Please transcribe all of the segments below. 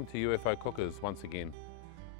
welcome to UFO Cookers once again.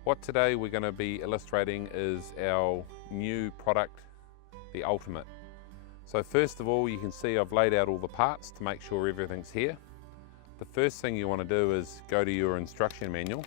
What today we're going to be illustrating is our new product, the Ultimate. So first of all, you can see I've laid out all the parts to make sure everything's here. The first thing you want to do is go to your instruction manual,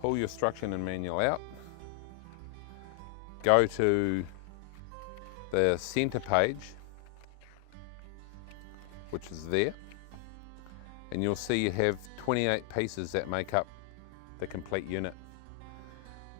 pull your instruction manual out, go to the center page, which is there, and you'll see you have 28 pieces that make up the complete unit.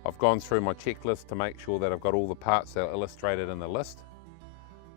I've gone through my checklist to make sure that I've got all the parts that are illustrated in the list.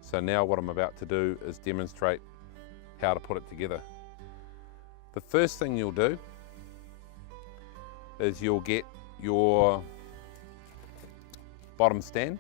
So now what I'm about to do is demonstrate how to put it together. The first thing you'll do is you'll get your bottom stand.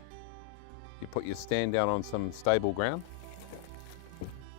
You put your stand down on some stable ground.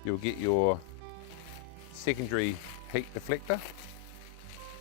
You'll get your secondary heat deflector.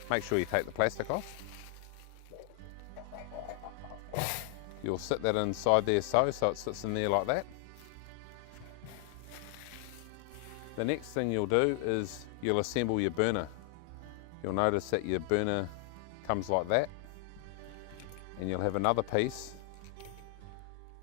Make sure you take the plastic off. You'll sit that inside there so it sits in there like that. The next thing you'll do is you'll assemble your burner. You'll notice that your burner comes like that, and you'll have another piece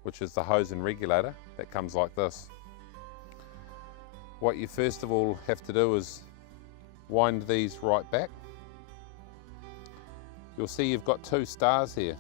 which is the hose and regulator that comes like this. What you first of all have to do is wind these right back. You'll see you've got two stars here.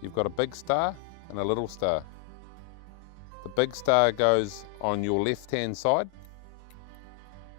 You've got a big star and a little star. The big star goes on your left hand side,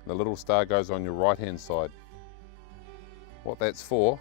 the little star goes on your right hand side. What that's for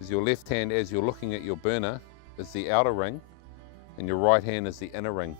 is your left hand, as you're looking at your burner, is the outer ring, and your right hand is the inner ring.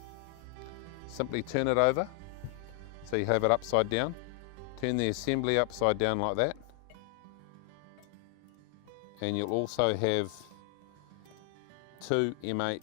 Simply turn it over so you have it upside down. Turn the assembly upside down like that, and you'll also have two M8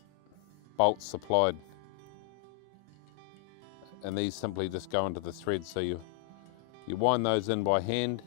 bolts supplied, and these simply just go into the thread. So you wind those in by hand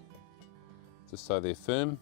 just so they're firm.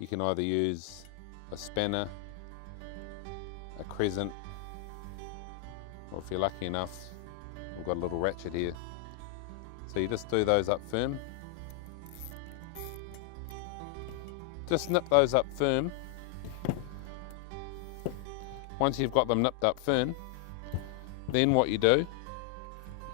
You can either use a spanner, a crescent, or if you're lucky enough, we've got a little ratchet here. So you just do those up firm. Just nip those up firm. Once you've got them nipped up firm, then what you do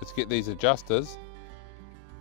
is get these adjusters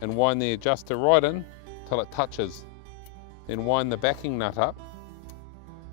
and wind the adjuster right in till it touches. Then wind the backing nut up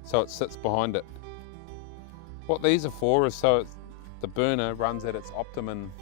so it sits behind it. What these are for is so the burner runs at its optimum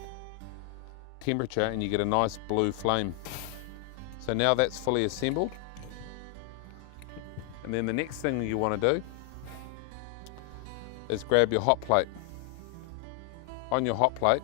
temperature and you get a nice blue flame. So now that's fully assembled. And then the next thing you want to do is grab your hot plate. On your hot plate,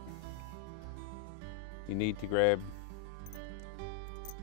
you need to grab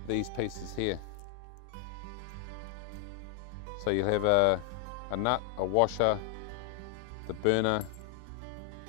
these pieces here. So you'll have a nut, a washer, the burner,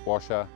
washer.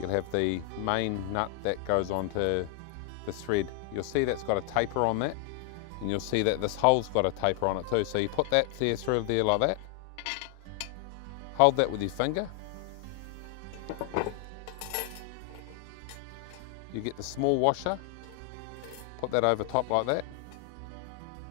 You'll have the main nut that goes onto the thread. You'll see that's got a taper on that, and you'll see that this hole's got a taper on it too. So you put that there through there like that. Hold that with your finger. You get the small washer, put that over top like that.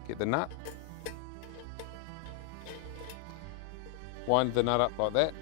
Get the nut. Wind the nut up like that.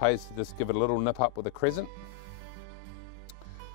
Pays to just give it a little nip up with a crescent.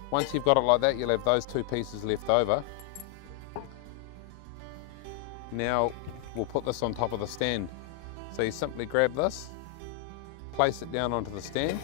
Once you've got it like that, you'll have those two pieces left over. Now we'll put this on top of the stand. So you simply grab this, place it down onto the stand.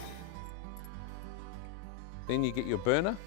Then you get your burner,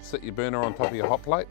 sit your burner on top of your hot plate,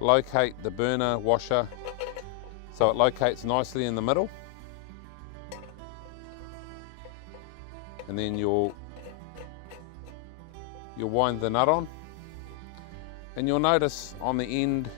locate the burner washer so it locates nicely in the middle. And then you'll wind the nut on, and you'll notice on the end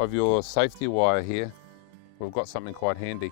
of your safety wire here, we've got something quite handy.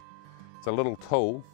It's a little tool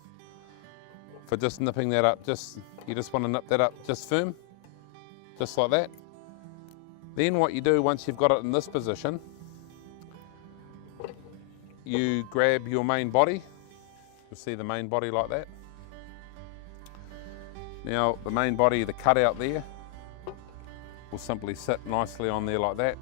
for just nipping that up. You just want to nip that up just firm, just like that. Then what you do once you've got it in this position, you grab your main body. You'll see the main body like that. Now the main body, the cutout there, will simply sit nicely on there like that.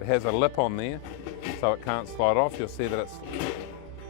It has a lip on there so it can't slide off. You'll see that it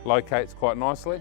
locates quite nicely.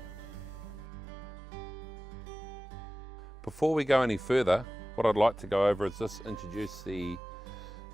Before we go any further, what I'd like to go over is just introduce the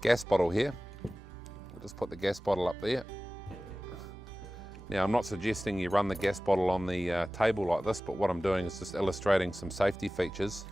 gas bottle here. We'll just put the gas bottle up there. Now, I'm not suggesting you run the gas bottle on the table like this, but what I'm doing is just illustrating some safety features.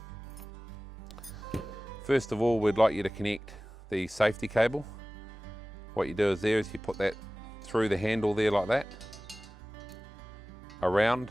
First of all, we'd like you to connect the safety cable. What you do is you put that through the handle there like that, around,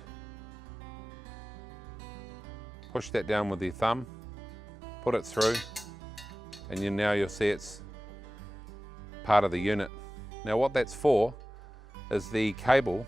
push that down with your thumb, put it through, and now you'll see it's part of the unit. Now what that's for is the cable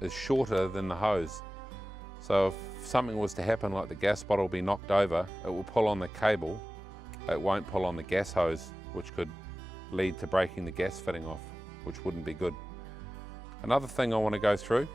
is shorter than the hose. So if something was to happen, like the gas bottle be knocked over, it will pull on the cable, it won't pull on the gas hose, which could lead to breaking the gas fitting off, which wouldn't be good. Another thing I want to go through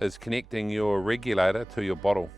is connecting your regulator to your bottle.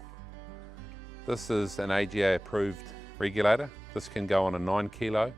This is an AGA approved regulator. This can go on a 9 kilo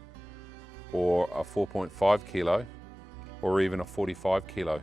or a 4.5 kilo or even a 45 kilo.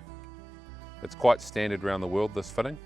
It's quite standard around the world, this fitting.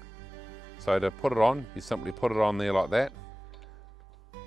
So to put it on, you simply put it on there like that.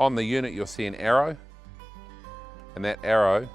On the unit you'll see an arrow, and that arrow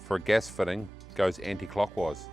for a gas fitting goes anti-clockwise.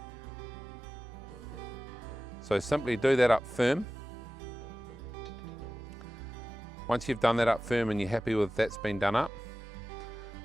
So simply do that up firm. Once you've done that up firm and you're happy with that's been done up,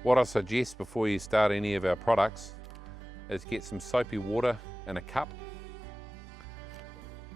what I suggest before you start any of our products is get some soapy water in a cup.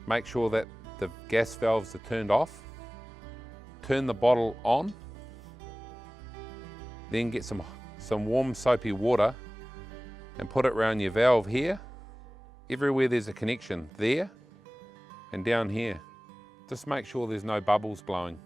Make sure that the gas valves are turned off. Turn the bottle on. Then get some warm soapy water and put it around your valve here. Everywhere there's a connection, there and down here. Just make sure there's no bubbles blowing.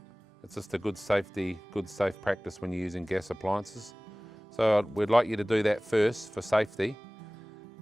It's just a good safe practice when you're using gas appliances. So we'd like you to do that first for safety.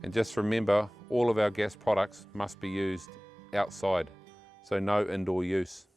And just remember, all of our gas products must be used outside, so no indoor use.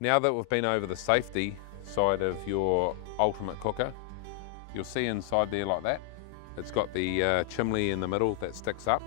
Now that we've been over the safety side of your ultimate cooker, you'll see inside there like that, it's got the chimney in the middle that sticks up.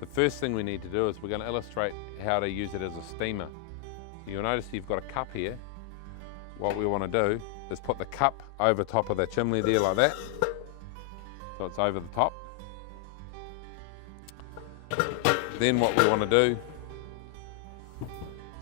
The first thing we need to do is we're going to illustrate how to use it as a steamer. You'll notice you've got a cup here. What we want to do is put the cup over top of the chimney there like that. So it's over the top. Then what we want to do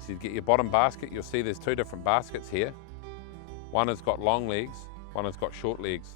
is you get your bottom basket. You'll see there's two different baskets here. One has got long legs, one has got short legs.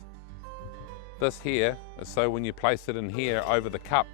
This here is so when you place it in here over the cup,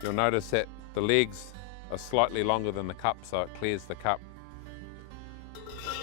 you'll notice that the legs are slightly longer than the cup, so it clears the cup.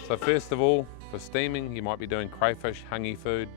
So first of all, for steaming, you might be doing crayfish, hangi food,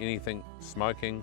anything smoking.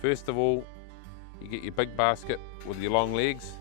First of all, you get your big basket with your long legs.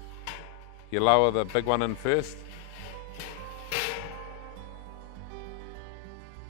You lower the big one in first.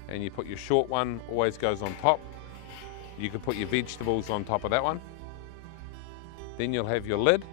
And you put your short one, always goes on top. You could put your vegetables on top of that one. Then you'll have your lid.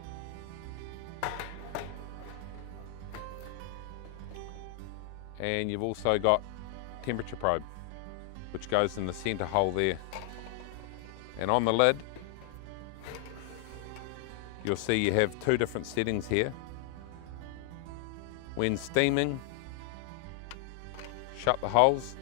And you've also got temperature probe, which goes in the center hole there. And on the lid, you'll see you have two different settings here. When steaming, shut the holes.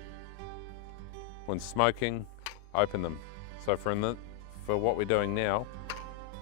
When smoking, open them. So for what we're doing now,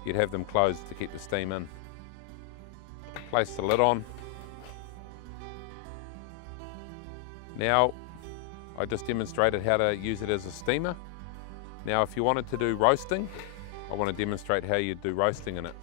you'd have them closed to keep the steam in. Place the lid on. Now, I just demonstrated how to use it as a steamer. Now, if you wanted to do roasting, I want to demonstrate how you do roasting in it.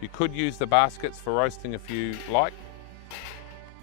You could use the baskets for roasting if you like,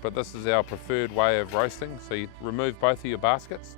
but this is our preferred way of roasting. So you remove both of your baskets.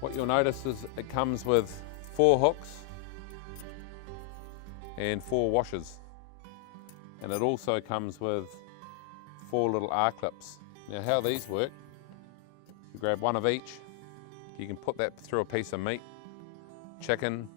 What you'll notice is it comes with 4 hooks and 4 washers. And it also comes with 4 little R-clips. Now how these work, you grab one of each, you can put that through a piece of meat, chicken,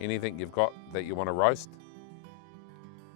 anything you've got that you want to roast.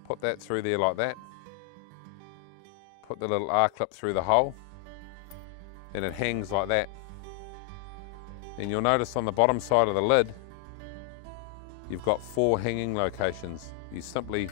Put that through there like that. Put the little R-clip through the hole, and it hangs like that. And you'll notice on the bottom side of the lid, you've got 4 hanging locations. You simply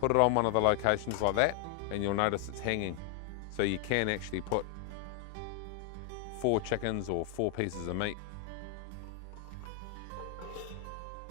put it on one of the locations like that, and you'll notice it's hanging. So you can actually put 4 chickens or 4 pieces of meat.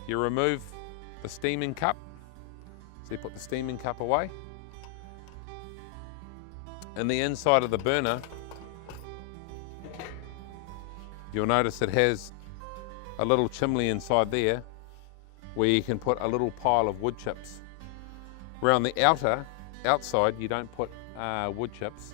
You remove the steaming cup. So you put the steaming cup away. And the inside of the burner, you'll notice it has a little chimney inside there where you can put a little pile of wood chips. Around the outside, you don't put wood chips,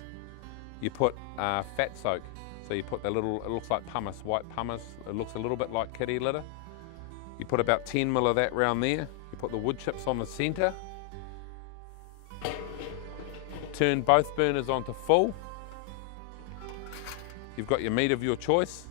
you put fat soak. So you put the little, it looks like pumice, white pumice, it looks a little bit like kitty litter. You put about 10 mil of that round there, you put the wood chips on the centre, turn both burners onto full. You've got your meat of your choice.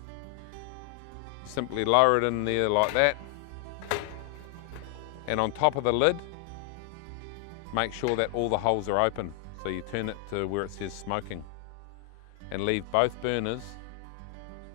Simply lower it in there like that. And on top of the lid, make sure that all the holes are open. So you turn it to where it says smoking and leave both burners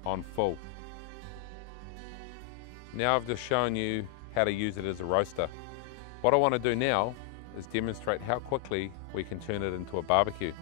on full. Now I've just shown you how to use it as a roaster. What I want to do now is demonstrate how quickly we can turn it into a barbecue.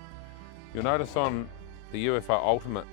You'll notice on the UFO Ultimate,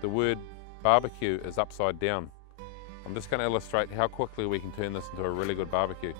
the word barbecue is upside down. I'm just going to illustrate how quickly we can turn this into a really good barbecue.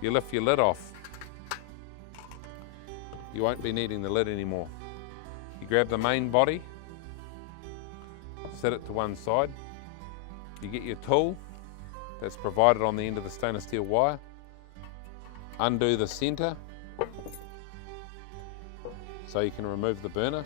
You lift your lid off. You won't be needing the lid anymore. You grab the main body, set it to one side. You get your tool that's provided on the end of the stainless steel wire. Undo the center so you can remove the burner.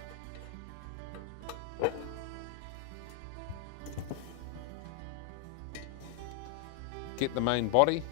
Get the main body,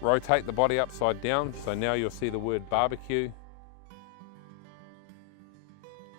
rotate the body upside down, so now you'll see the word barbecue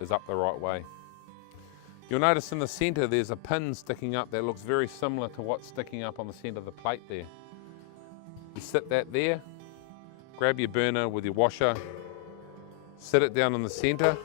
is up the right way. You'll notice in the center there's a pin sticking up that looks very similar to what's sticking up on the center of the plate there. You sit that there, grab your burner with your washer, sit it down in the center,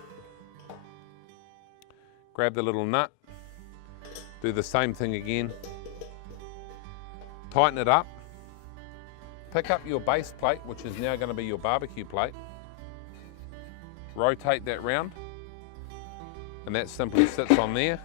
grab the little nut, do the same thing again, tighten it up, pick up your base plate, which is now going to be your barbecue plate, rotate that round, and that simply sits on there,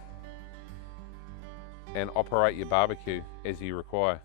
and operate your barbecue as you require.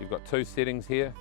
You've got 2 settings here.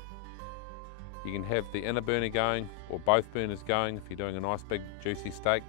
You can have the inner burner going or both burners going if you're doing a nice big juicy steak,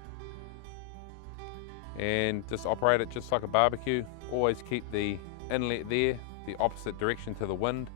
and just operate it just like a barbecue. Always keep the inlet there the opposite direction to the wind,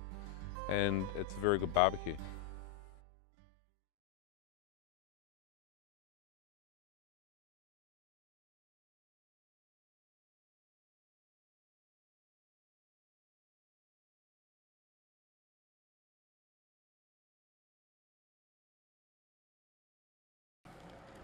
and it's a very good barbecue.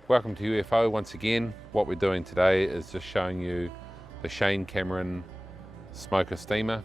Welcome to UFO once again. What we're doing today is just showing you the Shane Cameron smoker steamer.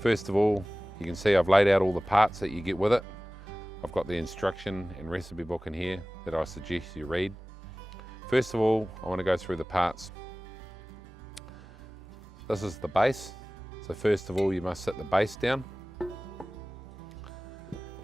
First of all, you can see I've laid out all the parts that you get with it. I've got the instruction and recipe book in here that I suggest you read. First of all, I want to go through the parts. This is the base. So first of all, you must set the base down.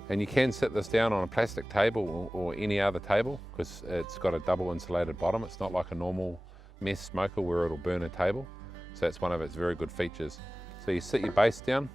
And you can set this down on a plastic table or any other table because it's got a double insulated bottom. It's not like a normal mess smoker where it'll burn a table. So that's one of its very good features. So you sit your base down.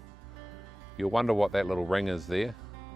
You'll wonder what that little ring is there.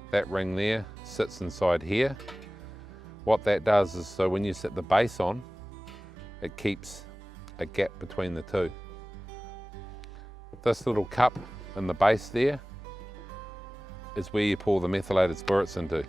That ring there sits inside here. What that does is, so when you set the base on, it keeps a gap between the two. This little cup in the base there is where you pour the methylated spirits into.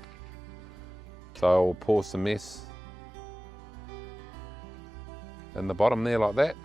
So I'll pour some mess in the bottom there like that.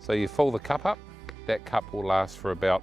So you fill the cup up. That cup will last for about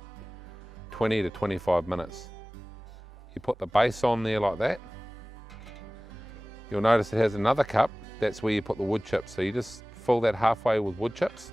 20 to 25 minutes. You put the base on there like that. You'll notice it has another cup. That's where you put the wood chips. So you just fill that halfway with wood chips.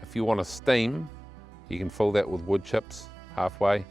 If you want to steam, you can fill that with wood chips halfway,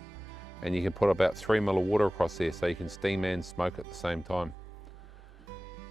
and you can put about 3 ml of water across there so you can steam and smoke at the same time.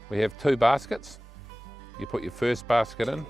We have 2 baskets. You put your first basket in,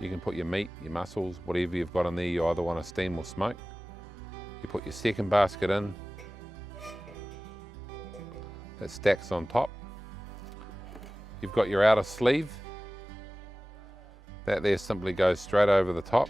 You can put your meat, your mussels, whatever you've got in there you either want to steam or smoke. You put your second basket in, it stacks on top. You've got your outer sleeve, that there simply goes straight over the top.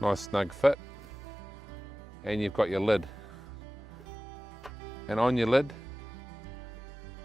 Nice snug fit. And you've got your lid. And on your lid,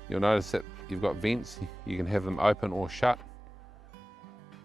you'll notice that you've got vents. You can have them open or shut.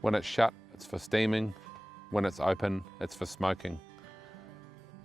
When it's shut, it's for steaming. When it's open, it's for smoking.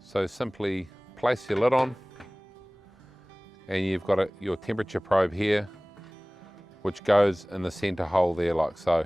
So simply place your lid on, and you've got your temperature probe here, which goes in the center hole there like so.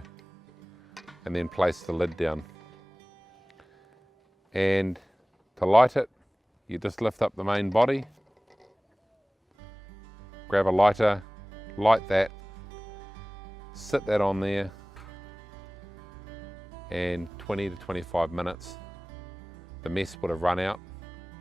And then place the lid down. And to light it, you just lift up the main body, grab a lighter, light that, sit that on there, and 20 to 25 minutes, the mess would have run out.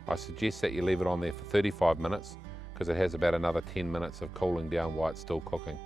I suggest that you leave it on there for 35 minutes because it has about another 10 minutes of cooling down while it's still cooking.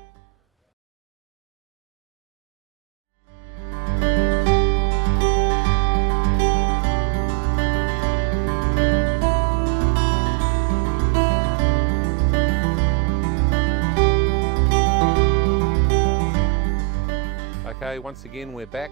Okay, once again we're back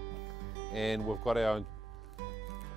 and we've got our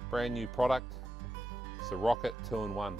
brand new product. It's a Rocket 2-in-1.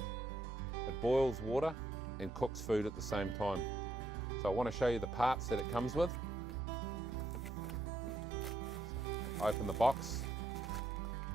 It boils water and cooks food at the same time. So I want to show you the parts that it comes with. Open the box.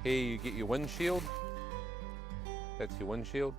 Here you get your windshield. That's your windshield.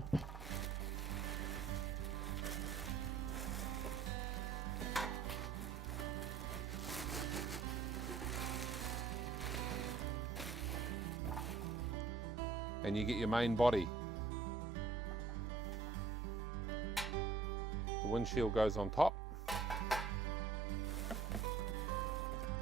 And you get your main body. The windshield goes on top.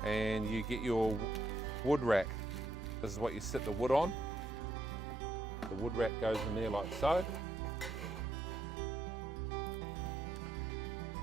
And you get your wood rack. This is what you sit the wood on. The wood rack goes in there like so.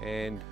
And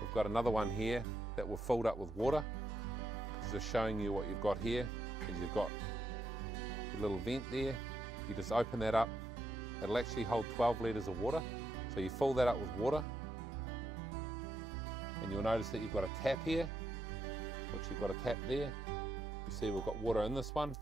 we've got another one here that we're filled up with water. Just showing you what you've got here. Is you've got little vent there. You just open that up. It'll actually hold 12 litres of water. So you fill that up with water. And you'll notice that you've got a tap here, which you've got a tap there. You see we've got water in this one.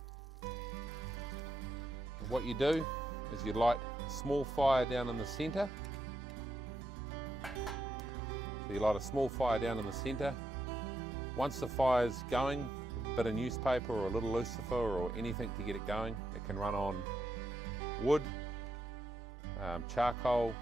And what you do is you light a small fire down in the centre. So you light a small fire down in the centre. Once the fire's going, a bit of newspaper or a little lucifer or anything to get it going. It can run on wood, charcoal,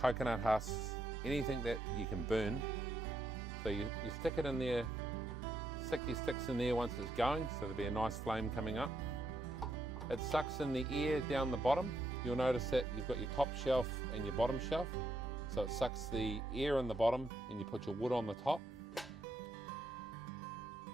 coconut husks, anything that you can burn. So you stick it in there, stick your sticks in there once it's going, so there'll be a nice flame coming up. It sucks in the air down the bottom. You'll notice that you've got your top shelf and your bottom shelf. So it sucks the air in the bottom and you put your wood on the top.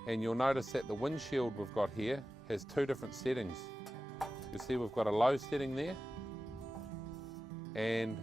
And you'll notice that the windshield we've got here has two different settings. You'll see we've got a low setting there and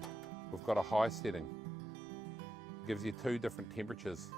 we've got a high setting. It gives you two different temperatures.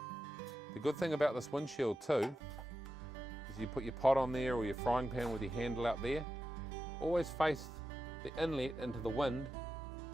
The good thing about this windshield too is you put your pot on there or your frying pan with your handle out there, always face the inlet into the wind,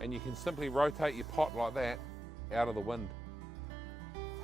and you can simply rotate your pot like that out of the wind.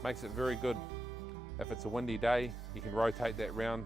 Makes it very good. If it's a windy day, you can rotate that round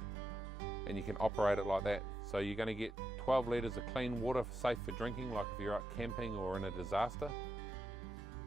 and you can operate it like that. So you're going to get 12 litres of clean water, safe for drinking, like if you're out camping or in a disaster.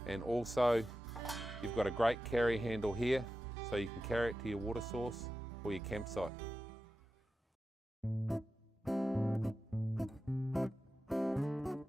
And also, you've got a great carry handle here, so you can carry it to your water source or your campsite.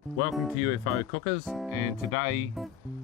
Welcome to UFO Cookers, and today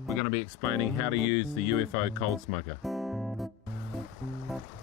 we're going to be explaining how to use the UFO cold smoker.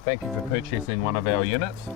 Thank you for purchasing one of our units.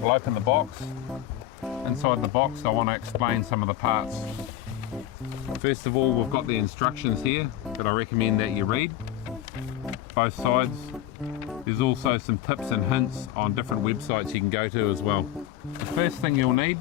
We'll open the box. Inside the box I want to explain some of the parts. First of all, we've got the instructions here that I recommend that you read, both sides. There's also some tips and hints on different websites you can go to as well. The first thing you'll need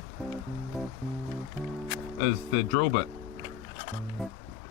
is the drill bit.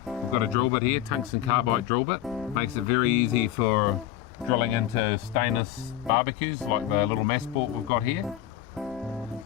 The We've got a drill bit here, tungsten carbide drill bit. Makes it very easy for drilling into stainless barbecues like the little mass port we've got here.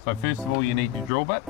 So first of all you need your drill bit.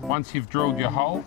Once you've drilled your hole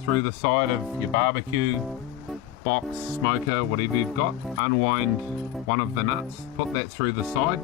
through the side of your barbecue, box, smoker, whatever you've got, unwind one of the nuts, put that through the side,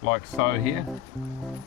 like so here.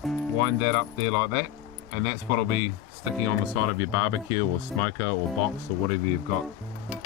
Wind that up there like that, and that's what will be sticking on the side of your barbecue or smoker or box or whatever you've got.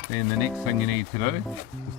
Then the next thing you need to do is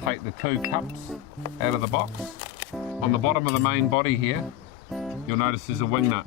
take the 2 cups out of the box. On the bottom of the main body here, you'll notice there's a wing nut.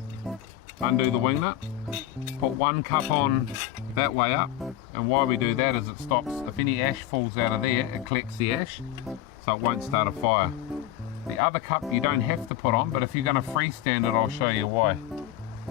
Undo the wing nut, put 1 cup on that way up, and why we do that is it stops, if any ash falls out of there, it collects the ash, so it won't start a fire. The other cup you don't have to put on, but if you're going to freestand it, I'll show you why.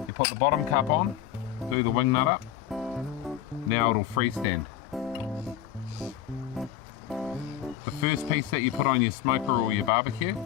You put the bottom cup on, do the wing nut up, now it'll freestand. The first piece that you put on your smoker or your barbecue,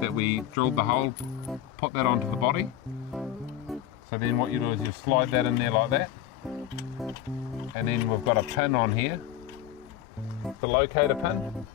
that we drilled the hole, put that onto the body. So then what you do is you slide that in there like that, and then we've got a pin on here, the locator pin.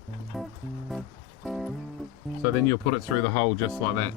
So then you'll put it through the hole just like that.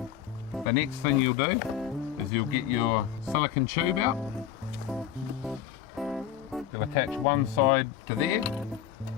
The next thing you'll do is you'll get your silicone tube out. You'll attach one side to there.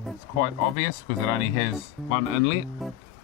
It's quite obvious because it only has 1 inlet.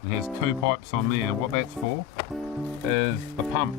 It has 2 pipes on there. What that's for is the pump.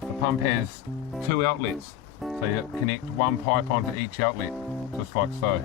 The pump has 2 outlets, so you connect 1 pipe onto each outlet, just like so.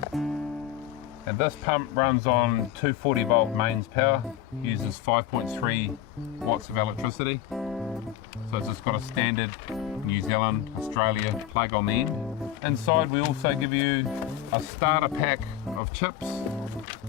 And this pump runs on 240 volt mains power, uses 5.3 watts of electricity. So it's just got a standard New Zealand, Australia plug on the end. Inside we also give you a starter pack of chips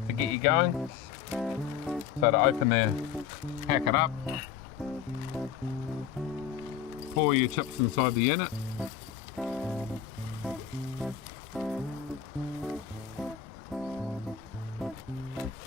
to get you going. So to open there, pack it up, pour your chips inside the unit.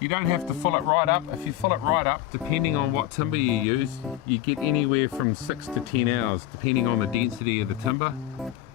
You don't have to fill it right up. If you fill it right up, depending on what timber you use, you get anywhere from 6 to 10 hours, depending on the density of the timber.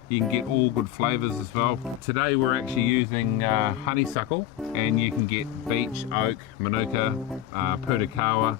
You can get all good flavours as well. Today we're actually using honeysuckle, and you can get beech, oak, manuka, purakawa.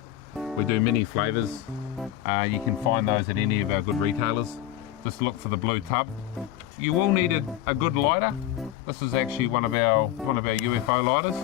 We do many flavours. You can find those at any of our good retailers. Just look for the blue tub. You will need a good lighter. This is actually one of our UFO lighters.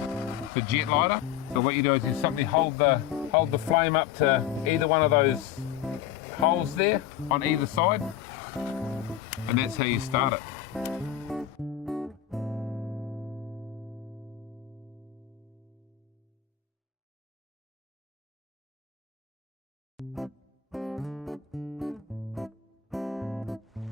It's a jet lighter. So what you do is you simply hold the flame up to either one of those holes there on either side, and that's how you start it.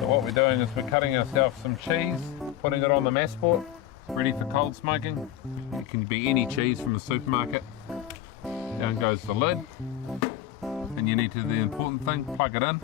So what we're doing is we're cutting ourselves some cheese, putting it on the mass port, ready for cold smoking. It can be any cheese from the supermarket. Down goes the lid, and you need to do the important thing, plug it in.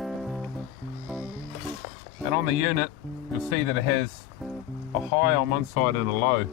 And on the unit, you'll see that it has a high on one side and a low.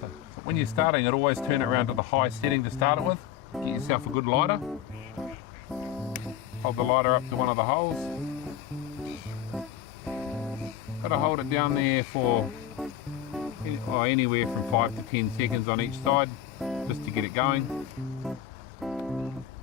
So when you're starting it, always turn it around to the high setting to start it with. Get yourself a good lighter. Hold the lighter up to one of the holes. Got to hold it down there for anywhere from 5 to 10 seconds on each side, just to get it going.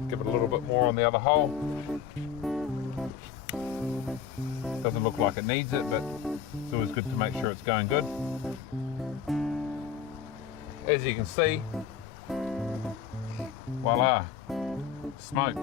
Give it a little bit more on the other hole. Doesn't look like it needs it, but it's always good to make sure it's going good. As you can see, voila, smoke.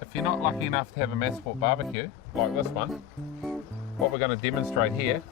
If you're not lucky enough to have a mass port barbecue like this one, what we're going to demonstrate here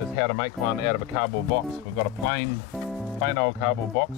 is how to make one out of a cardboard box. We've got a plain old cardboard box.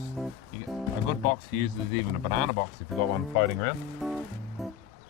A good box to use is even a banana box if you've got one floating around.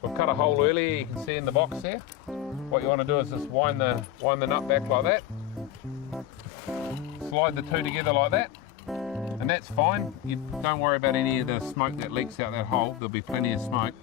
We've cut a hole earlier, you can see in the box there. What you want to do is just wind the nut back like that. Slide the 2 together like that, and that's fine. You don't worry about any of the smoke that leaks out that hole. There'll be plenty of smoke.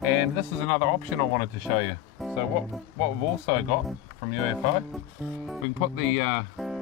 And this is another option I wanted to show you. So what we've also got from UFO, we can put the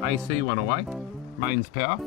AC one away, mains power,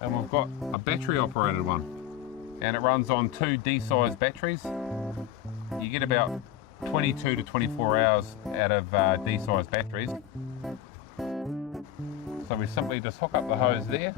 and we've got a battery operated one. and it runs on 2 D-sized batteries. You get about 22 to 24 hours out of D-sized batteries. So we simply just hook up the hose there.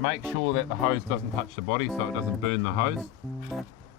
Make sure that the hose doesn't touch the body so it doesn't burn the hose.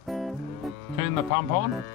Turn the pump on.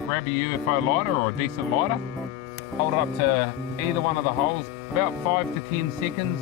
Grab a UFO lighter or a decent lighter. Hold it up to either one of the holes, about 5 to 10 seconds.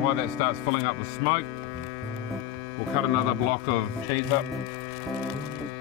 While that starts filling up with smoke, we'll cut another block of cheese up.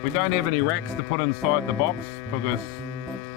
We don't have any racks to put inside the box because,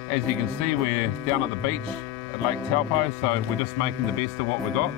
as you can see, we're down at the beach at Lake Taupo, so we're just making the best of what we got.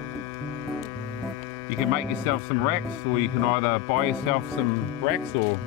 You can make yourself some racks, or you can either buy yourself some racks or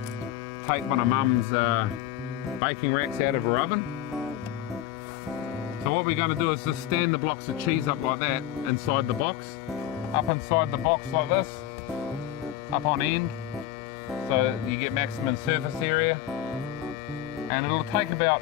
take one of Mum's baking racks out of her oven. So what we're going to do is just stand the blocks of cheese up like that inside the box, up inside the box like this, up on end, so you get maximum surface area, and it'll take about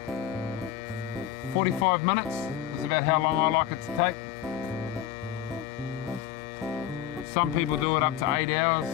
45 minutes. Is about how long I like it to take. Some people do it up to 8 hours,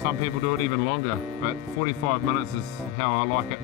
some people do it even longer, but 45 minutes is how I like it.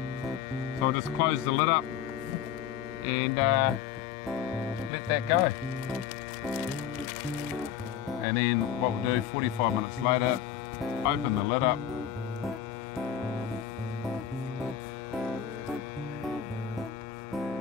So I'll just close the lid up and let that go. And then what we'll do 45 minutes later, open the lid up.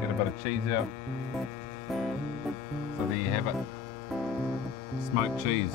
Get a bit of cheese out. So there you have it. Smoked cheese.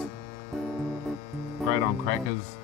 Great on crackers.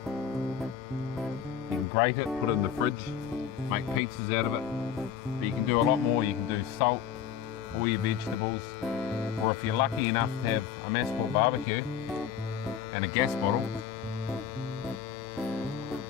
You can grate it, put it in the fridge, make pizzas out of it. But you can do a lot more. You can do salt, all your vegetables, or if you're lucky enough to have a Masport barbecue and a gas bottle,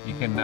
you can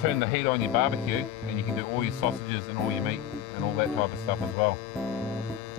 turn the heat on your barbecue and you can do all your sausages and all your meat and all that type of stuff as well.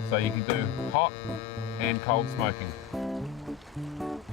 So you can do hot and cold smoking.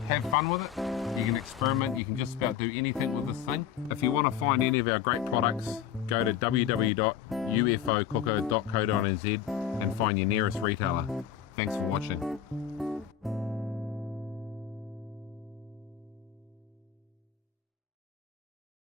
Have fun with it. You can experiment. You can just about do anything with this thing. If you want to find any of our great products, go to www.ufocooker.co.nz and find your nearest retailer. Thanks for watching.